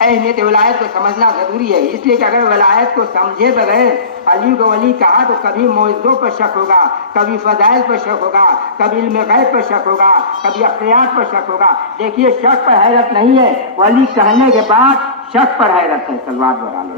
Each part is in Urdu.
اہمیت ولایت کو سمجھنا ضروری ہے، اس لیے کہ اگر ولایت کو سمجھے بغیر علی کو ولی کہا تو کبھی معجزوں پر شک ہوگا، کبھی فضائل پر شک ہوگا، کبھی علم غیب پر شک ہوگا، کبھی اختیارات پر شک ہوگا۔ دیکھیے شک پر حیرت نہیں ہے، ولی کہنے کے بعد شک پر حیرت ہے۔ صلوات بڑھا لو۔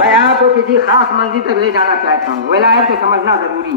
میں آپ کو کسی خاص منزل تک لے جانا چاہتا ہوں۔ ولایت کو سمجھنا ضروری ہے،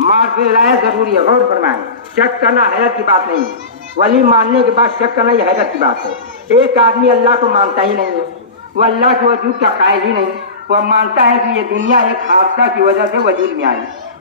معرفت ولایت ضروری ہے، غور فرمائیں۔ شک کرنا حیرت کی بات نہیں ہے، ولی ماننے کے بعد شک کرنا یہ حیرت کی بات ہے۔ ایک آدمی اللہ کو مانتا ہی نہیں ہے، وہ اللہ کے وجود کا قائل ہی نہیں، وہ مانتا ہے کہ یہ دنیا ایک حادثہ کی وجہ سے وجود میں آئی،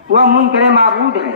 وہ منکر معبود ہے،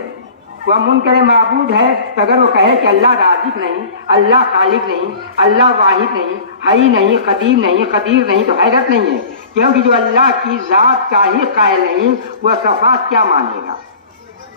وہ منکر معبود ہے۔ تو اگر وہ کہے کہ اللہ رازق نہیں، اللہ خالق نہیں، اللہ واحد نہیں، حی نہیں، قدیم نہیں، قدیر نہیں، تو حیرت نہیں ہے، کیونکہ جو اللہ کی ذات کا ہی قائل نہیں وہ صفات کیا مانے گا۔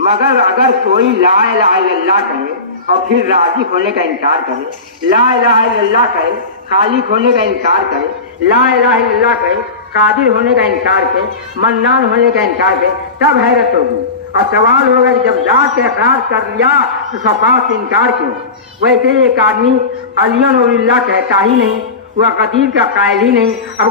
مگر اگر کوئی لا الہ الا اللہ کہے اور پھر رازق ہونے کا انکار کرے، لا الہ الا اللہ کہے، خالق ہونے کا انکار کرے، لا الہ الا اللہ کہے، قادر ہونے کا انکار کرے، منان ہونے کا انکار کرے، تب حیرت ہوگی۔ اور سوال ہوگا کہ جب ذات کا اقرار کر لیا تو صفات سے انکار کیوں؟ ویسے ایک آدمی علی اللہ کہتا ہی نہیں، وہ قدیر کا قائل ہی نہیں، اب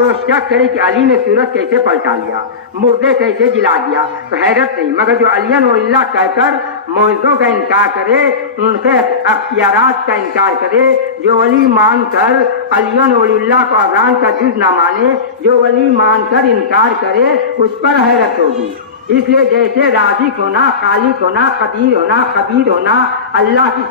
وہ شک کرے کہ علی نے سورج کیسے پلٹا لیا، مردے کیسے جلا دیا، تو حیرت نہیں۔ مگر جو علی اللہ کہہ کر معجزوں کا انکار کرے، ان کے اختیارات کا انکار کرے، جو ولی مان کر علی اللہ کو اذان کا جز نہ مانے، جو ولی مان کر انکار کرے، اس پر حیرت ہوگی۔ اس لیے جیسے رازق ہونا، خالق ہونا، قدیر ہونا، خبیر ہونا اللہ کی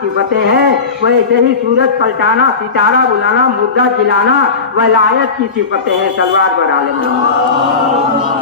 صفتیں ہیں، ویسے ہی سورج پلٹانا، ستارہ بلانا، مردہ جلانا ولایت کی صفتیں ہیں۔ صلوات بر آل محمد۔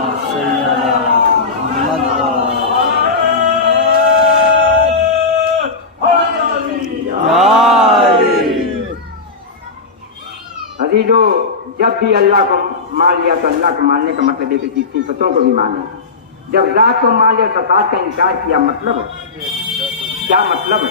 عزیزو، جب بھی اللہ کو مان لیا تو اللہ کو ماننے کا مطلب ہے کہ صفتوں کو بھی مانے۔ جب ذات کو مان لیا صفات کا انکار کیا، مطلب کیا مطلب ہے؟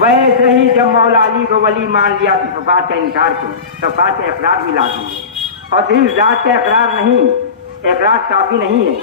ویسے ہی جب مولا علی کو ولی مان لیا تو صفات کا انکار کیا، صفات کا اقرار بھی لازمی ہے۔ اور صرف ذات کا اقرار نہیں، اقرار کافی نہیں ہے،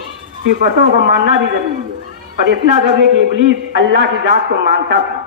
صفتوں کو ماننا بھی ضروری ہے۔ اور اتنا ضروری ہے کہ ابلیس اللہ کی ذات کو مانتا تھا،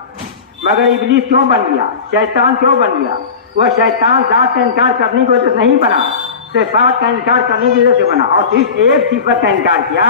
مگر ابلیس کیوں بن گیا؟ شیطان کیوں بن گیا؟ وہ شیطان ذات کا انکار کرنے کی وجہ سے نہیں بنا، صفات کا انکار کرنے کی وجہ سے بنا۔ اور صرف ایک صفت کا انکار کیا،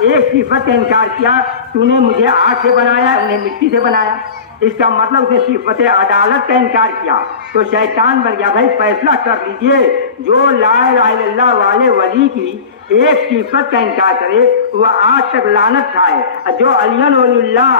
ایک صفت کا انکار کیا، تو نے مجھے آگ سے بنایا، انہیں مٹی سے بنایا۔ اس کا مطلب اس نے صفت عدالت کا انکار کیا تو شیطان بن گیا۔ بھائی فیصلہ کر لیجئے، جو لا الہ الا اللہ والے ولی کی ایک صفت کا انکار کرے وہ آج تک لعنت کھائے، جو علی اللہ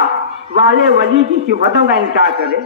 والے ولی کی صفتوں کا انکار کرے۔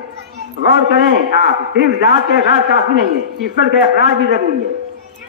غور کریں آپ، صرف ذات کا اقرار کافی نہیں ہے، صفت کا اقرار بھی ضروری ہے۔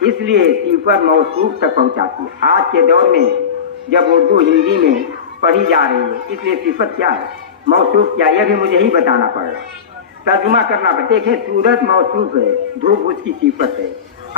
اس لیے صفت موصوف تک پہنچاتی ہے۔ آج کے دور میں جب اردو ہندی میں پڑھی جا رہی ہے، اس لیے صفت کیا ہے، موصوف کیا، یہ بھی مجھے ہی بتانا پڑ رہا ہے، ترجمہ کرنا پڑے۔ دیکھیں سورج موصوف ہے، دھوپ اس کی صفت ہے،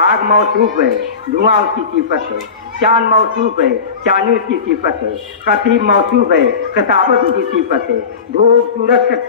آگ موصوف ہے، دھواں اس کی صفت ہے، چاند موصوف ہے، چاندنی اس کی صفت ہے، خطیب موصوف ہے، خطابت اس کی صفت ہے، دھوپ سورج تک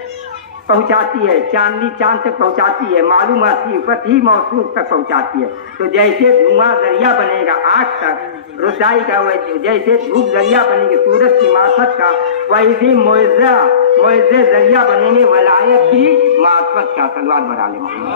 پہنچاتی ہے، چاندنی چاند تک پہنچاتی ہے، معلوم صفت ہی موصوف تک پہنچاتی ہے۔ تو جیسے دھواں ذریعہ بنے گا آگ تک رسائی کا، جیسے دھوپ ذریعہ بنے گی سورج کی معرفت کا، ویسے معجزے ذریعہ بنیں گے ولایت کی معرفت کا۔ صلوات بر آل محمد۔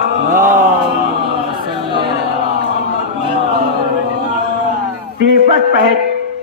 صفت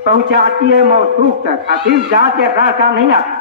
پہنچاتی ہے موصوف تک، صرف ذات کے اقرار کام نہیں آتا،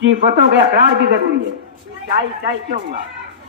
صفتوں کا اقرار بھی ضروری ہے۔ عیسائی کیوں ہوا؟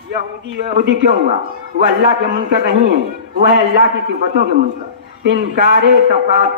یہودی کیوں ہوا؟ وہ اللہ کے منکر نہیں ہے، وہ ہے اللہ کی صفتوں کے منکر۔ انکار صفات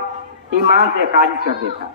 ایمان سے خارج کر دیتا۔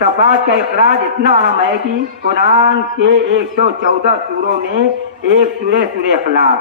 صفات کا اقرار اتنا اہم ہے کہ قرآن کے 114 سوروں میں ایک سورہ اخلاص،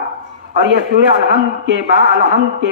اور یہ سورہ الحمد کے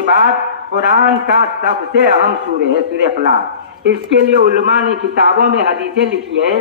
بعد قرآن کا سب سے اہم سورہ ہے سورہ اخلاص۔ اس کے لیے علماء نے کتابوں میں حدیثیں لکھی ہے،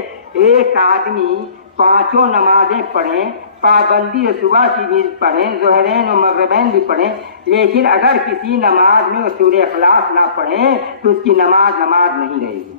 ایک آدمی 5 نمازیں پڑھیں، پابندی صبح کی بھی پڑھیں، ظہرین و مغربین بھی پڑھیں، لیکن اگر کسی نماز میں وہ سورہ اخلاص نہ پڑھیں تو اس کی نماز نہیں رہے گی۔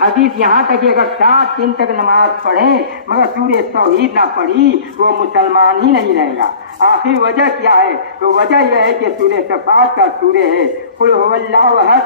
حدیث یہاں تک کہ اگر 7 دن تک نماز پڑھیں مگر سورہ توحید نہ پڑھی تو وہ مسلمان ہی نہیں رہے گا۔ آخر وجہ کیا ہے؟ تو وجہ یہ ہے کہ سورہ صفات کا سورہ ہے۔ قل هو اللہ احد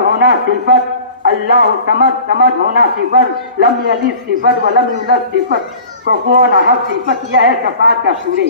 ہونا صفت، اللہ صمد، صمد ہونا صفت، لم یلد صفت ولم یولد صفت، کفوا احد صفت، یہ ہے صفات کا سورہ۔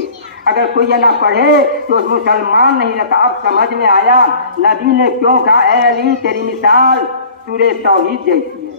اگر کوئی یہ نہ پڑھے تو مسلمان نہیں رہتا۔ اب سمجھ میں آیا نبی نے کیوں کہا اے علی تیری مثال سورہ توحید جیسی ہے۔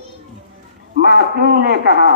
معصوم نے کہا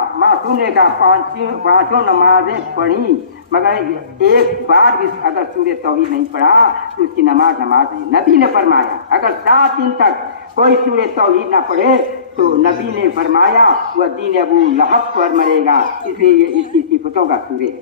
پانچوں نمازیں پڑھی مگر ایک بار بھی اگر سورہ توحید نہیں پڑھا تو اس کی نماز نہیں۔ نبی نے فرمایا اگر 7 دن تک کوئی سورہ توحید نہ پڑھے تو نبی نے فرمایا وہ دین ابو لہب پر مرے گا، اس لیے یہ اس کی صفتوں کا سورہ ہے۔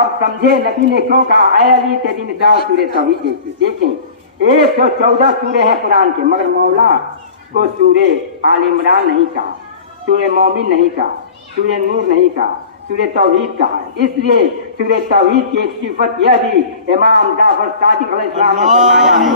اب سمجھے نبی نے کیوں کہا اے علی تیری مثال سورہ توحید جیسی۔ دیکھیں 114 سورے ہیں قرآن کے، مگر مولا کو سورہ آل عمران نہیں کہا، سورہ مومن نہیں کہا، سورہ نور نہیں کہا، سورہ توحید کہا ہے۔ اس لیے سورہ توحید کی ایک صفت یہ بھی امام جعفر صادق علیہ السلام نے فرمایا ہے۔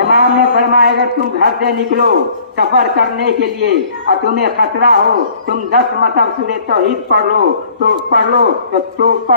امام نے فرمایا اگر تم گھر سے نکلو سفر کرنے کے لیے اور تمہیں خطرہ ہو، تم 10 مرتبہ سورہ توحید پڑھ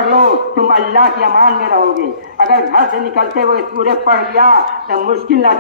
لو تم اللہ کی امان میں رہو گے۔ اگر گھر سے نکلتے ہوئے سورہ پڑھ لیا تو مشکل نہ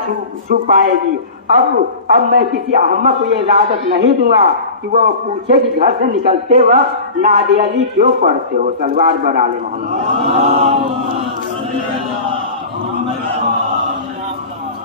چھو پائے گی۔ اب میں کسی احمق کو یہ اجازت نہیں دوں گا کہ وہ پوچھے کہ گھر سے نکلتے وقت نعت علی کیوں پڑھتے ہو، تلوار بر آل محمد۔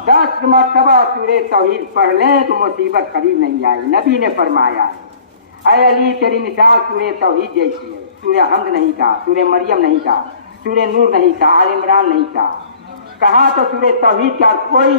10 مرتبہ سورہ توحید پڑھ لیں تو مصیبت قریب نہیں آئے۔ نبی نے فرمایا اے علی تیری مثال سورہ توحید جیسی ہے۔ سورہ حمد نہیں کہا، سورہ مریم نہیں کہا، سورہ نور نہیں کہا، آل عمران نہیں کہا تو سورہ توحید کا کوئی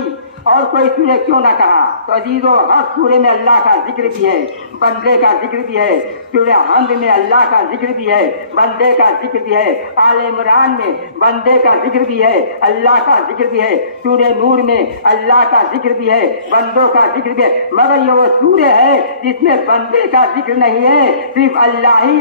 سورہ کیوں نہ کہا؟ تو عزیزو ہر سورے میں اللہ کا ذکر بھی ہے، بندے کا ذکر بھی ہے۔ سورہ حمد میں اللہ کا ذکر بھی ہے، بندے کا ذکر بھی ہے۔ آل عمران میں بندے کا ذکر بھی ہے، اللہ کا ذکر بھی ہے۔ سورہ نور میں اللہ کا ذکر بھی ہے، بندوں کا ذکر بھی ہے۔ مگر یہ وہ سورہ ہے جس میں بندے کا ذکر نہیں ہے، صرف اللہ ہی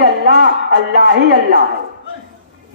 اللہ ہے۔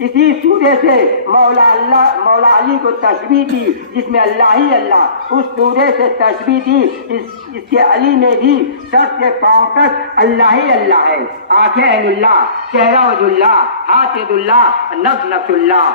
اسی سورے سے مولا علی کو تشبیہ دی جس میں اللہ ہی اللہ، اس سورے سے تشبیہ دی اس کے علی میں بھی سر سے پاؤں تک اللہ ہی اللہ ہے۔ آنکھیں عین اللہ، چہرہ وجہ اللہ، ہاتھ ید اللہ، نفس اللہ۔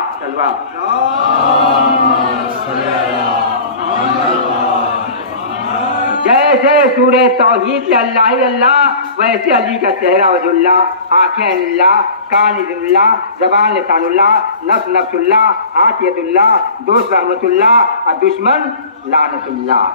جیسے سورہ توحید میں اللہ ہی اللہ، ویسے علی کا چہرہ وجہ اللہ، آنکھیں عین اللہ، کان ید اللہ، زبان لسان اللہ، نفس اللہ، ہاتھ ید اللہ، دوست رحمت اللہ اور دشمن لعنت اللہ۔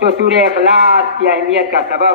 تو سورہ اخلاص کی اہمیت کا سبب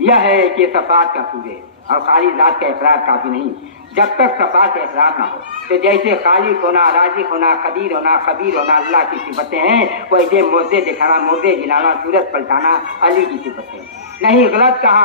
یہ ہے کہ صفات کا سورہ، اور خالی ذات کا اقرار کافی نہیں، جب تک صفات کا اقرار نہ ہو۔ تو جیسے خالق ہونا، رازق ہونا، قدیر ہونا، خبیر ہونا اللہ کی صفتیں ہیں، ویسے مردے دکھانا، مردے جلانا، سورج پلٹانا علی کی صفتیں ہیں۔ نہیں غلط کہا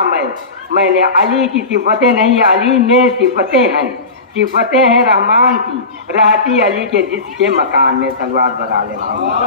میں نے علی کی صفتیں نہیں، علی میں صفتیں ہیں، صفتیں ہیں رحمان کی، رہتی علی کے جس کے مکان میں۔ تلوار بر آل محمد۔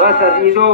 بس عزیزو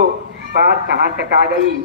بات کہاں تک آ گئی؟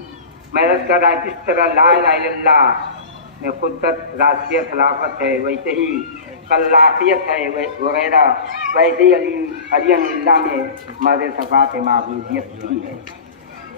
میں عرض کر رہا جس طرح لا الہ الا اللہ میں قدرت راسیت خلافت ہے، ویسے ہی خلاقیت ہے وغیرہ، ویسے ہی علی اللہ میں مد صفات معبودیت بھی ہے۔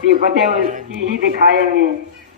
صفتیں اس کی ہی دکھائیں گے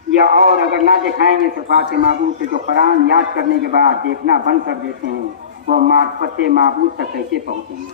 یا اور اگر نہ دکھائیں گے صفات معبود سے جو قرآن یاد کرنے کے بعد دیکھنا بند کر دیتے ہیں، وہ معرفت معبود تک کیسے پہنچیں گے؟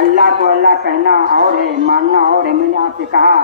اللہ کو اللہ کہنا اور ہے، ماننا اور ہے۔ میں نے آپ سے کہا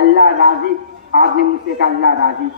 اللہ راضی، آپ نے مجھ سے کہا اللہ راضی،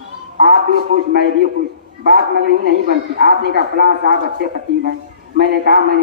آپ بھی خوش میں بھی خوش، بات مگر یوں نہیں بنتی۔ آپ نے کہا فلاں صاحب اچھے خطیب ہیں، میں نے کہا میں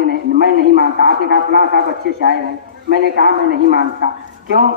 نہیں مانتا۔ آپ نے کہا فلاں صاحب اچھے شاعر ہیں، میں نے کہا میں نہیں مانتا۔ کیوں؟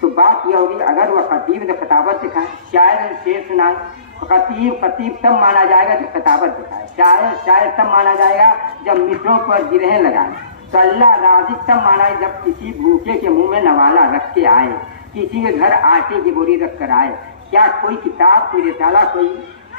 تو بات یہ ہوگی اگر وہ خطیب نے خطابت دکھائے، شاعر نے شعر سنائے، خطیب تب مانا جائے گا جب خطابت دکھائے، شاعر تب مانا جائے گا جب مصروں پر گرہیں لگائے۔ تو اللہ رازق تب مانا ہے جب کسی بھوکے کے منہ میں نوالا رکھ کے آئے، کسی کے گھر آٹے کی بوری رکھ کر آئے۔ کیا کوئی کتاب، کوئی رسالہ، کوئی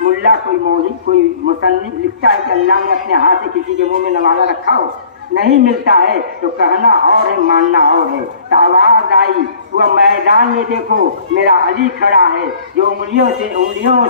ملا، کوئی موہد، کوئی مصنف لکھتا ہے کہ اللہ نے اپنے ہاتھ سے کسی کے منہ میں نوالا رکھا ہو؟ نہیں ملتا ہے۔ تو کہنا اور ہے، ماننا اور ہے۔ تو آواز آئی وہ میدان میں دیکھو میرا علی کھڑا ہے جو انگلیوں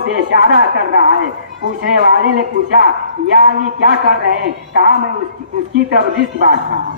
سے اشارہ کر رہا ہے۔ پوچھنے والے نے پوچھا یا علی کیا کر رہے ہیں؟ کہا میں اس کی طرف رشت بات رہا ہوں۔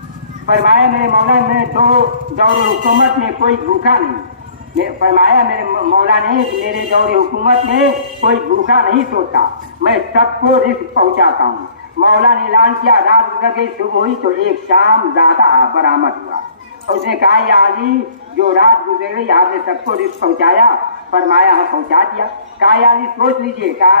فرمایا میرے مولا میں تو دور حکومت میں کوئی بھوکا نہیں، فرمایا میرے مولا نے کہ میرے دور حکومت میں کوئی بھوکا نہیں سوتا۔ میں سب کو رزق پہنچاتا ہوں. مولا نے اعلان کیا, رات گزر گئی, صبح ہوئی تو ایک شام زیادہ برآمد ہوا. اس نے کہا یا علی جو رات گزر گئی آپ نے سب کو رزق پہنچایا؟ فرمایا ہاں پہنچا دیا. کہا یا علی سوچ لیجیے. کہا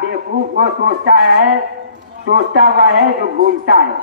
بیوقوف وہ سوچتا ہوا ہے جو بھولتا ہے.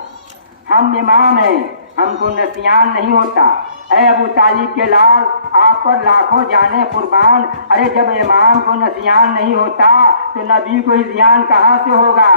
ہم امام ہیں, ہم کو نسیان نہیں ہوتا. اے ابو طالب کے لال, آپ پر لاکھوں جانے قربان. ارے جب امام کو نسیان نہیں ہوتا تو نبی کو نسیان کہاں سے ہوگا؟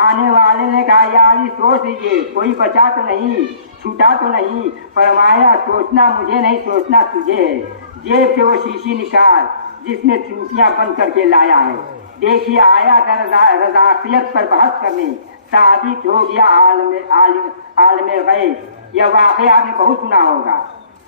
آنے والے نے کہا یا علی سوچ لیجیے, کوئی بچا تو نہیں, چھوٹا تو نہیں؟ فرمایا سوچنا مجھے نہیں, سوچنا تجھے ہے. جیب سے وہ شیشی نکال جس میں چوٹیاں بند کر کے لایا ہے. دیکھیے آیا تھا رضاقیت پر بحث کرنے, ثابت ہو گیا عالم غیب. یہ واقعہ آپ نے بہت سنا ہوگا,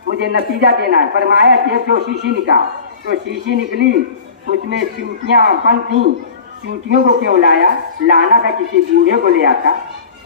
مجھے نتیجہ دینا ہے. فرمایا جیب سے وہ شیشی نکال, تو شیشی نکلی, اس میں چوٹیاں بند تھیں. چوٹیوں کو کیوں لایا؟ لانا تھا کسی بوڑھے کو لے آتا.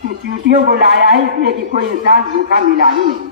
تو چوٹیوں کو لایا ہی اس لیے کہ کوئی انسان بھوکا ملا ہی نہیں.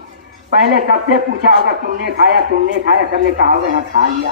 پہلے سب سے پوچھا ہوگا تم نے کھایا, سب نے کہا ہوگا ہاں کھا لیا.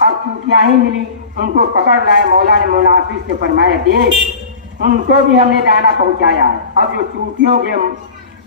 اب چوٹیاں ہی ملی, ان کو پکڑ لائے. مولا نے منافق سے فرمایا دیکھ ان کو بھی ہم نے دانا پہنچایا ہے. اب جو چوٹیوں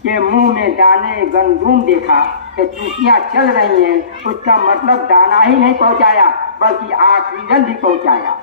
کے منہ میں دانے گندم دیکھا کہ چوٹیاں چل رہی ہیں, اس کا مطلب دانا ہی نہیں پہنچایا بلکہ آکسیجن بھی پہنچایا.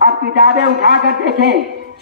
اب کتابیں اٹھا کر دیکھیں,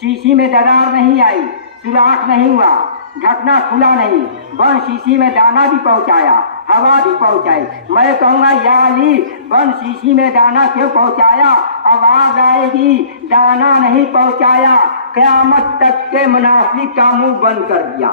شیشی میں درار نہیں آئی, سوراخ نہیں ہوا, ڈھکنا کھلا نہیں, بند شیشی میں دانا بھی پہنچایا, ہوا بھی پہنچائی. میں کہوں گا یا علی بند شیشی میں دانا کیوں پہنچایا؟ آواز آئے گی دانا نہیں پہنچایا, قیامت تک کے منافق کا منہ بند کر دیا.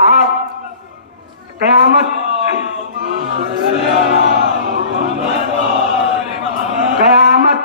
آپ قیامت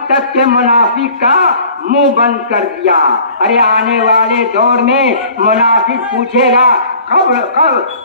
تک کے منافق کا منہ بند کر دیا. ارے آنے والے دور میں منافق پوچھے گا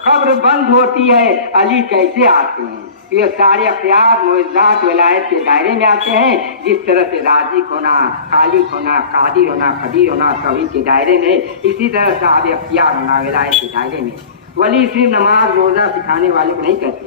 قبر بند ہوتی ہے, علی کیسے آتے ہیں؟ یہ سارے اختیار معجزات ولایت کے دائرے میں آتے ہیں. جس طرح سے رازق ہونا, خالق ہونا, قادر ہونا, قدیر ہونا توحید کے دائرے میں, اسی طرح صاحب اختیار ہونا ولایت کے دائرے میں. ولی صرف نماز روزہ سکھانے والے کو نہیں کہتے,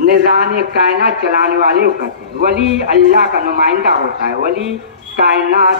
نظام کائنات چلانے والے کو کہتے ہیں. ولی اللہ کا نمائندہ ہوتا ہے, ولی کائنات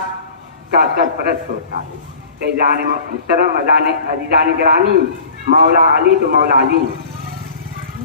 کا سرپرست ہوتا ہے. فیضان محترم عزیزان گرامی, مولا علی تو مولا علی ہیں,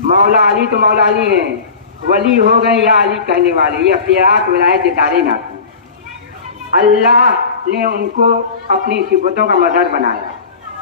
مولا علی تو مولا علی ہیں. ولی ہو گئے یا علی کہنے والے, یہ اختیارات ولایت کے دائرے میں آتے ہیں. اللہ نے ان کو اپنی صفتوں کا مظہر بنایا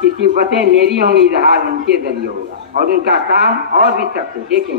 کہ صفتیں میری ہوں گی, اظہار ان کے ذریعے ہوگا, اور ان کا کام اور بھی سخت ہے. دیکھیں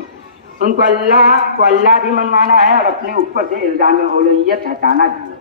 ان کو اللہ بھی منوانا ہے اور اپنے اوپر سے الزام اولویت ہٹانا بھی ہے.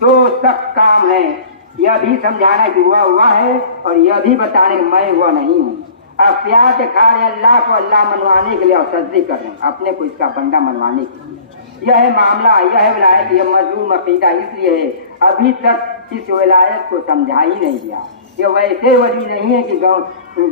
دو سخت کام ہیں, یہ بھی سمجھانا کہ ہوا ہے, اور یہ بھی بتانے میں ہوا نہیں ہوں. اختیار دکھا رہے اللہ کو اللہ منوانے کے لیے, اور سجدے کر رہے ہیں اپنے کو اس کا بندہ منوانے کے لیے. یہ ہے معاملہ, یہ ہے ولایت, یہ مظلوم عقیدہ اس لیے ہے ابھی تک اس ولایت کو سمجھا ہی نہیں گیا. یہ ویسے ولی نہیں ہے کہ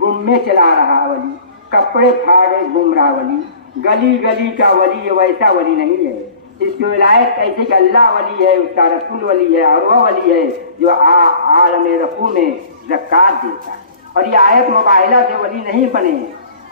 گم میں چلا رہا ولی, کپڑے پھاڑے گم رہا ولی, گلی گلی کا ولی, یہ ویسا ولی نہیں ہے. اس کی ولایت ایسے کہ اللہ ولی ہے, اس کا رسول ولی ہے, اور وہ ولی ہے جو عالم رفو میں زکات دیتا ہے. اور یہ آیت مباہلہ سے ولی نہیں بنے,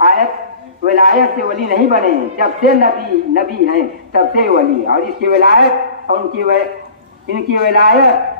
آیت ولایت سے ولی نہیں بنے. جب سے نبی ہیں تب سے ولی, اور اس کی ولایت اور ان کی ولایت,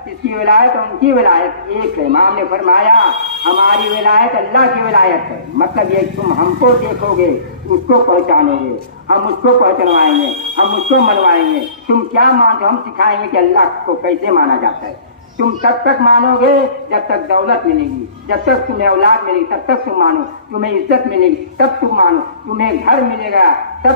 اس کی ولایت اور ان کی ولایت ایک ہے. امام نے فرمایا ہماری ولایت اللہ کی ولایت ہے, مطلب یہ تم ہم کو دیکھو گے اس کو پہچانو گے, ہم اس کو پہچانوائیں گے, ہم اس کو منوائیں گے. تم کیا مانتے, ہم سکھائیں گے کہ اللہ کو کیسے مانا جاتا ہے. تم تب تک مانو گے جب تک دولت ملے گی, جب تک تمہیں اولاد ملے گی تب تک تم مانو, تمہیں عزت ملے گی تب تم مانو, تمہیں گھر ملے گا تب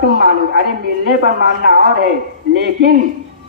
تم مانو. ارے ملنے پر ماننا اور ہے, لیکن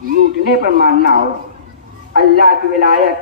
لوٹنے پر ماننا اور. اللہ کی ولایت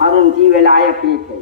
اور ان کی ولایت ایک ہے,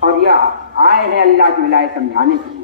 اور یہ آئے ہیں اللہ کی ولایت سمجھانے کے لیے.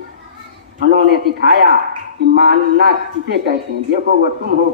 انہوں نے سکھایا کہ ماننا کسے کہتے ہیں. دیکھو وہ تم ہو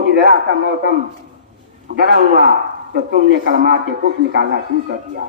کہ ذرا سا موسم گرم ہوا تو تم نے کلمات کفر نکالنا شروع کر دیا,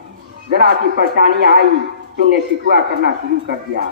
ذرا سی پریشانی آئی تم نے شکوہ کرنا شروع کر دیا.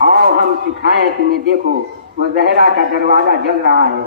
آؤ ہم سکھائیں تمہیں, دیکھو وہ زہرا کا دروازہ جل رہا ہے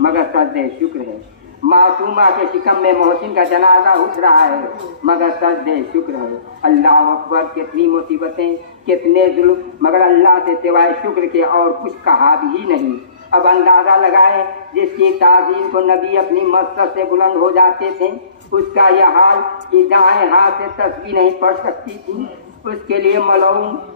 مگر سجدے شکر ہے, معصومہ کے شکم میں محسن کا جنازہ اٹھ رہا ہے مگر سجدے شکر ہے. اللہ اکبر, کتنی مصیبتیں, کتنے ظلم, مگر اللہ سے سوائے شکر کے اور کچھ کہا بھی نہیں. اب اندازہ لگائے جس کی تعظیم کو نبی اپنی مسجد سے بلند ہو جاتے تھے، اس کا یہ حال کہ دائیں ہاتھ سے تسبیح نہیں پڑھ سکتی تھی، اس کے لیے ملعون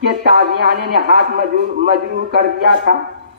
کے تازیانے نے ہاتھ مجروح کر دیا تھا۔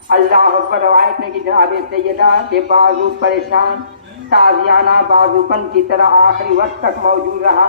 اللہ اکبر، روایت میں کہ جناب سیدہ کے بازو پریشان، تازیانہ بازوپن کی طرح آخری وقت تک موجود رہا۔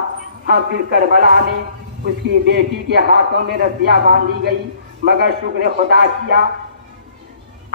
ہم پھر کربلا میں اس کی بیٹی کے ہاتھوں میں رسیاں باندھی گئی، مگر شکر خدا کیا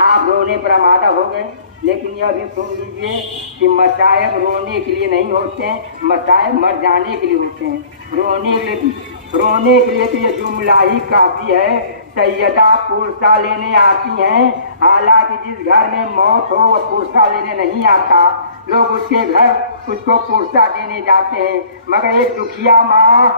آپ رونے پر آمادہ ہو گئے۔ لیکن یہ بھی سن لیجیے کہ مصائب رونے کے لیے نہیں ہوتے ہیں، مصائب مر جانے کے لیے ہوتے ہیں۔ رونے کے لیے تو یہ جملہ ہی کافی ہے۔ سیدہ پرسہ لینے آتی ہیں، حالانکہ جس گھر میں موت ہو وہ پرسہ لینے نہیں آتا، لوگ اس کے گھر اس کو پرسہ دینے جاتے ہیں، مگر ایک دکھیا ماں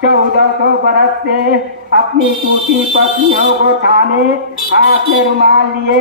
1400 برس سے اپنی ٹوٹی پسلیوں کو تھامے ہاتھ میں رومال لیے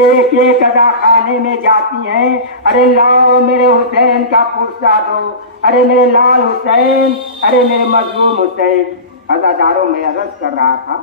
ایک ایک ادا خانے میں جاتی ہیں، ارے لاؤ میرے حسین کا پرسہ دو، ارے میرے لال حسین، ارے میرے مظلوم حسین۔ عزاداروں میں عرض کر رہا تھا،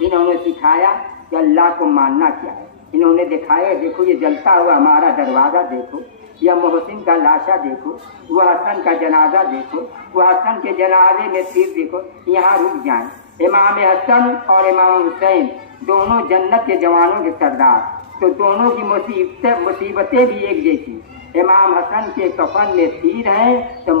انہوں نے سکھایا کہ اللہ کو ماننا کیا ہے۔ انہوں نے دکھایا، دیکھو یہ جلتا ہوا ہمارا دروازہ دیکھو، یا محسن کا لاشا دیکھو، وہ حسن کا جنازہ دیکھو، وہ حسن کے جنازے میں تیر دیکھو، یہاں رک جائیں۔ امام حسن اور امام حسین دونوں جنت کے جوانوں کے سردار، تو دونوں کی مصیبتیں بھی ایک جیسی۔ امام حسن کے کفن میں تیر ہیں تو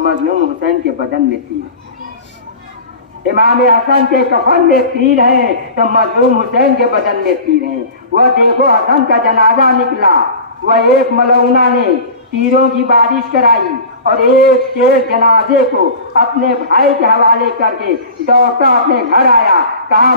مظلوم حسین کے بدن میں تیر ہے۔ امام حسن کے کفن میں تیر ہیں تو مظلوم حسین کے بدن میں تیر ہیں۔ وہ دیکھو حسن کا جنازہ نکلا، وہ ایک ملعونہ نے تیروں کی بارش کرائی اور ایک شیر جنازے کو اپنے بھائی کے حوالے کر کے دوڑتا اپنے گھر آیا، کہا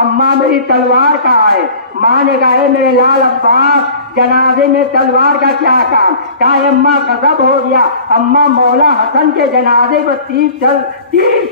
اماں میری تلوار کہاں ہے؟ ماں نے کہا میرے لال عباس جنازے میں تلوار کا کیا کام؟ کہا اماں غضب ہو گیا، اماں مولا حسن کے جنازے پر تیر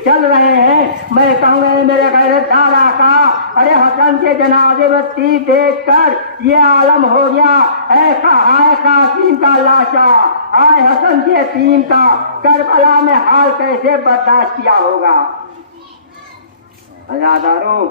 چل رہے ہیں، میں کہوں گا میرے غیرتدار آقا، ارے حسن کے جنازے پر تیر دیکھ کر یہ عالم ہو گیا، اے ہائے قاسم کا لاشا، ہائے حسن کے یتیم کا، کربلا میں حال کیسے برداشت کیا ہوگا۔ عزاداروں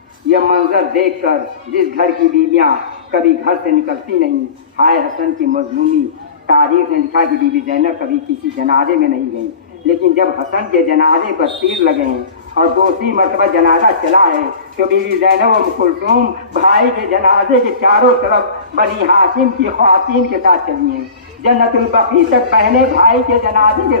یہ منظر دیکھ کر جس گھر کی بیویاں کبھی گھر سے نکلتی نہیں، ہائے حسن کی مظلومی، تاریخ نے لکھا کہ بی بی زینب کبھی کسی جنازے میں نہیں گئی، لیکن جب حسن کے جنازے پر تیر لگے ہیں اور دوسری مرتبہ جنازہ چلا ہے تو بی بی زینب و ام کلثوم بھائی کے جنازے کے چاروں طرف بنی ہاشم کی خواتین کے ساتھ چلی ہیں، جنت البقیع تک بہنیں بھائی کے جنازے کے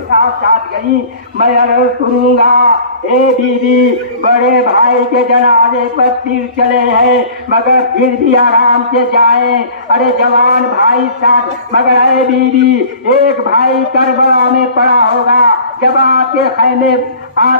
ساتھ ساتھ گئی۔ میں عرض کروں گا، اے بی بی بڑے بھائی کے جنازے پر تیر چلے ہیں مگر پھر بھی آرام سے جائیں، ارے جوان بھائی ساتھ، مگر اے بی بی ایک بھائی کربلا میں پڑا ہوگا، جب آپ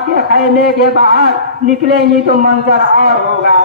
کے خیمے کے باہر نکلیں گی تو منظر اور ہوگا،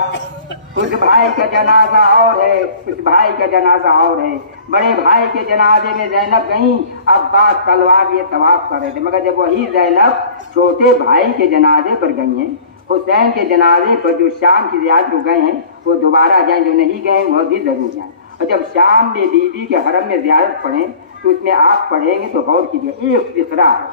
اس بھائی کا جنازہ اور ہے، اس بھائی کا جنازہ اور ہے۔ بڑے بھائی کے جنازے میں زینب گئیں، عباس تلوار یہ طواف کر رہے تھے، مگر جب وہی زینب چھوٹے بھائی کے جنازے پر گئی ہیں، حسین کے جنازے پر جو شام کی زیارت کو گئے ہیں وہ دوبارہ جائیں، جو نہیں گئے وہ بھی ضرور جائیں۔ اور جب شام میں بیوی کے حرم میں زیارت پڑھیں تو اس میں آپ پڑھیں گے تو غور کیجیے، ایک فقرہ ہے،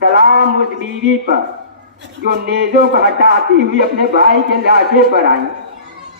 سلام اس بیوی پر جو نیزوں کو ہٹاتی ہوئی اپنے بھائی کے لاشے پر آئی،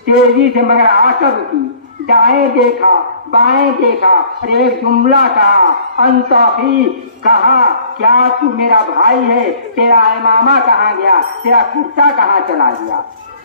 تیزی سے مگر آ کر رکی، دائیں دیکھا بائیں دیکھا، ایک جملہ کہا، انتوخی، کہا کیا تو میرا بھائی ہے؟ تیرا امامہ کہاں گیا؟ تیرا کرتا کہاں چلا گیا؟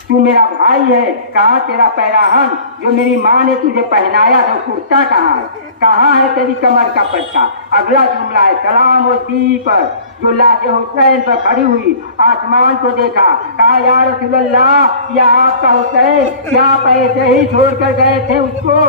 تو میرا بھائی ہے، کہاں تیرا پیراہن جو میری ماں نے تجھے پہنایا تھا کرتا کہاں ہے؟ کہاں ہے تیری کمر کا پٹا؟ اگلا جملہ ہے، سلام اس بیوی پر جو لاش حسین پر کھڑی ہوئی آسمان کو دیکھا، کہا یا رسول اللہ یا آپ کا حسین کیا آپ ایسے ہی چھوڑ کر گئے تھے اس کو؟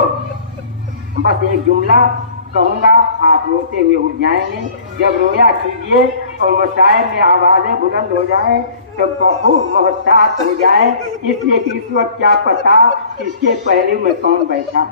بس ایک جملہ کہوں گا، آپ روتے ہوئے اٹھ جائیں گے، جب رویا کیجیے اور مسائل میں آوازیں بلند ہو جائیں تو بہت محتاط ہو جائیں، اس لیے کہ اس وقت کیا پتا اس کے پہلو میں کون بیٹھا۔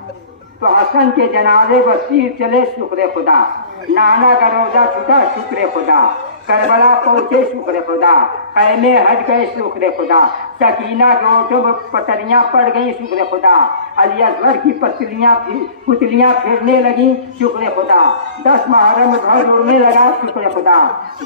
تو حسن کے جنازے پر تیر چلے، شکر خدا، نانا کا روزہ چھوٹا، شکر خدا، کربلا پہنچے شکر خدا، خیمے ہٹ گئے شکر خدا، سکینہ کے ہونٹوں میں پتلیاں پڑ گئیں شکر خدا، علی اصغر کی پتلیاں پھرنے لگیں شکر خدا، 10 محرم گھر اڑنے لگا شکر خدا،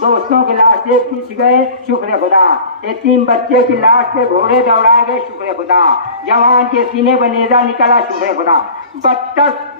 دوستوں کی لاشیں پھنس گئے شکر خدا، یتیم بچے کی لاش پہ گھوڑے دوڑا گئے شکر خدا، جوان کے سینے پہ نیزہ نکلا شکر خدا،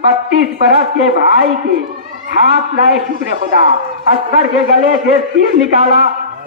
32 برس کے بھائی کے ہاتھ لائے شکر خدا، اصغر کے گلے سے تیر نکالا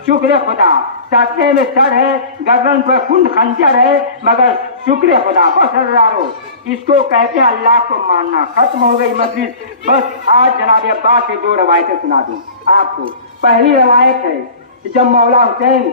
شکر خدا، سرنے میں سر ہے، گردن پر خنجر ہے، مگر شکر خدا بس ہزاروں، اس کو کہتے ہیں اللہ کو ماننا۔ ختم ہو گئی مجلس، بس آج جناب عباس سے 2 روایتیں سنا دوں آپ کو۔ پہلی روایت ہے کہ جب مولا حسین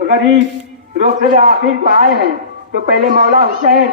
غریب رخصت آخر کو آئے ہیں تو پہلے مولا حسین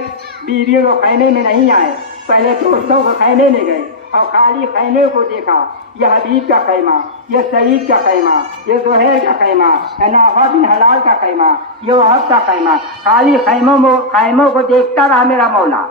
بیویوں کو خیمے میں نہیں آئے، پہلے دوستوں کو خیمے میں گئے اور خالی خیمے کو دیکھا، یہ حبیب کا خیمہ، یہ سعید کا خیمہ، یہ زہیر کا خیمہ، یہ نوفل بن حلال کا خیمہ، یہ وہب کا خیمہ، خالی خیموں کو دیکھتا رہا میرا مولا۔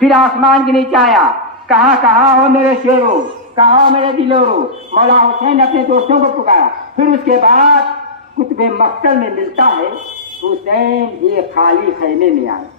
پھر آسمان کے نیچے آیا، کہاں ہو میرے شیرو، کہاں ہو میرے دلورو، مولا حسین اپنے دوستوں کو پکارا۔ پھر اس کے بعد کتب مقتل میں ملتا ہے حسین یہ خالی خیمے میں آئے،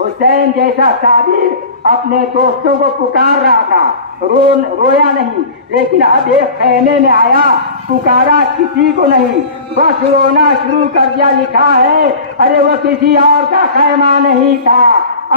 حسین جیسا صابر اپنے دوستوں کو پکار رہا تھا، رویا نہیں، لیکن اب ایک خیمے میں آیا، پکارا کسی کو نہیں، بس رونا شروع کر دیا۔ لکھا ہے ارے وہ کسی اور کا خیمہ نہیں تھا،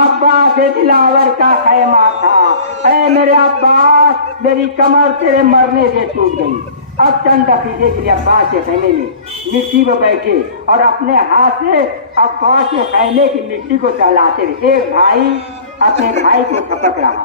عباس دلاور کا خیمہ تھا، اے میرے عباس میری کمر تیرے مرنے سے ٹوٹ گئی۔ اب چند دقیقے کے لیے عباس کے خیمے میں مٹی میں بیٹھے اور اپنے ہاتھ سے عباس کے خیمے کی مٹی کو ٹہلاتے رہے۔ ایک بھائی اپنے بھائی کو تھپک رہا،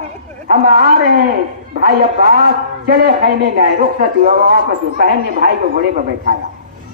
ہم آ رہے ہیں بھائی عباس، چلے خیمے میں آئے، رخصت ہوا واپس ہوئے۔ بہن نے بھائی کو گھوڑے پر بیٹھایا،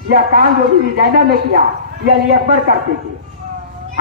یہ کام جو بھی زینب نے کیا یہ علی اکبر کرتے تھے،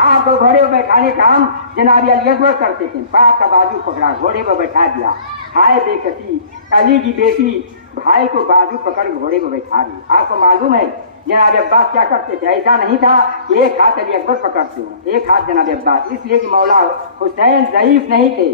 آپ کو گھوڑے پر بیٹھانے کا کام جناب علی اکبر کرتے تھے۔ باپ کا بازو پکڑا، گھوڑے پر بیٹھا دیا، ہائے بے کسی، علی کی بیٹی بھائی کو بازو پکڑ گھوڑے میں بیٹھا دی۔ آپ کو معلوم ہے جناب عباس کیا کرتے تھے؟ ایسا نہیں تھا کہ ایک ہاتھ علی اکبر پکڑتے ہوں، ایک ہاتھ جناب عباس، اس لیے کہ مولا حسین ضعیف نہیں تھے،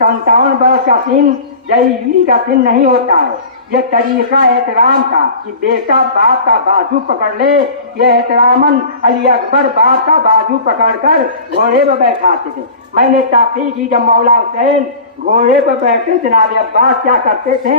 57 برس کا سن ضعیفی کا سن نہیں ہوتا ہے، یہ طریقہ احترام کا کہ بیٹا باپ کا بازو پکڑ لے، یہ احتراماً علی اکبر باپ کا بازو پکڑ کر گھوڑے پر بیٹھاتے تھے۔ میں نے تحقیق کی، جب مولا حسین گھوڑے پر بیٹھے جناب عباس کیا کرتے تھے؟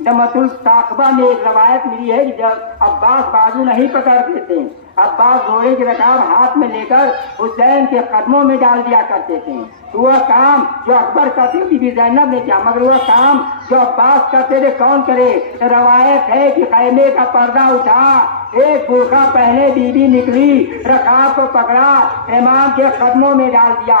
دمت الثاقبہ میں ایک روایت ملی ہے کہ جب عباس بازو نہیں پکڑتے تھے، عباس گھوڑے کی رکاب ہاتھ میں لے کر حسین کے قدموں میں ڈال دیا کرتے تھے۔ تو وہ کام جو اکبر کرتے بی بی زینب نے کیا، مگر وہ کام جو عباس کرتے تھے کون کرے؟ روایت ہے کہ خیمے کا پردہ اٹھا، ایک برقع پہنے بی بی نکلی، رکاب کو پکڑا، امام کے قدموں میں ڈال دیا۔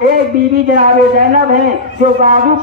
ایک بی بی جناب زینب ہیں جو بازو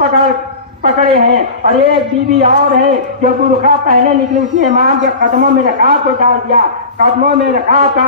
پکڑے ہیں، اور ایک بیوی اور ہے جو برقع پہنے نکلی، اس نے امام کے قدموں میں رکاب کو ڈال دیا۔ قدموں میں رکاب کا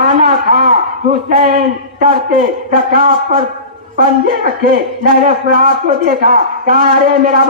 آنا تھا، حسین ڈرتے رکاب پر پنجے رکھے، نہر فرات کو دیکھا، کہا ارے میرا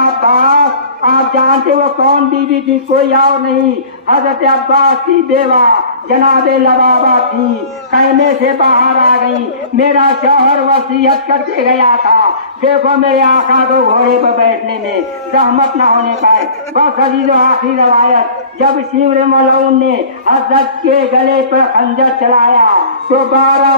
عباس، آپ جانتے وہ کون بیوی تھی؟ کوئی اور نہیں، حضرت عباس کی بیوہ جناب لبابہ تھی، خیمے سے باہر آ گئی، میرا شوہر وصیت کر کے گیا تھا، دیکھو میرے آقا کو گھوڑے پر بیٹھنے میں زحمت نہ ہونے پائے۔ بس عزیز و آخری روایت، جب شمر ملعون نے حضرت کے گلے پر خنجر چلایا تو 12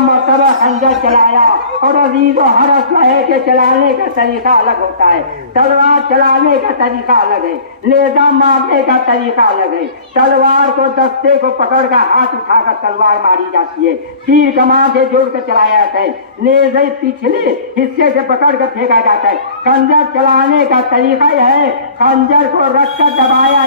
مرتبہ خنجر چلایا، اور عزیز و ہر اسلحے کے چلانے کا طریقہ الگ ہوتا ہے، تلوار چلانے کا طریقہ الگ ہے، نیزہ مارنے کا طریقہ الگ ہے، تلوار کو دستے کو پکڑ کر ہاتھ اٹھا کر تلوار ماری جاتی ہے، تیر کمان سے جوڑ کر چلایا جاتا ہے، نیزے پچھلے حصے سے پکڑ کر پھینکا جاتا ہے۔ خنجر چلانے کا طریقہ یہ ہے، خنجر کو رکھ کر دبایا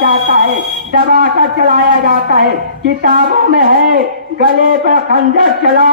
جاتا ہے، دبا کر چلایا جاتا ہے۔ کتابوں میں ہے گلے پر خنجر چلا،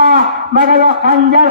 مگر وہ خنجر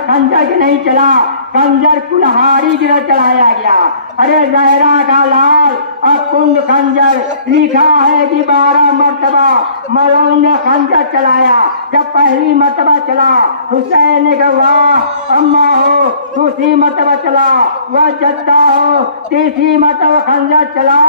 کے نہیں چلا، خنجر کلہاڑی کی طرح چلایا گیا۔ ارے زہرا کا لال اور کند خنجر، لکھا ہے کہ 12 مرتبہ ملعون نے خنجر چلایا۔ جب پہلی مرتبہ چلا حسین نے کہا واہ اماں ہو، دوسری مرتبہ چلا وہ جدہ ہو، تیسری مرتبہ خنجر چلا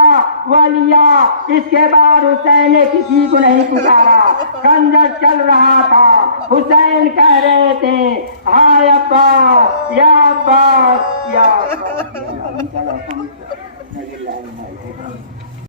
وہ لیا۔ اس کے بعد حسین نے کسی کو نہیں پکارا، خنجر چل رہا تھا، حسین کہہ رہے تھے ہائے عباس یا عباس یا عباس۔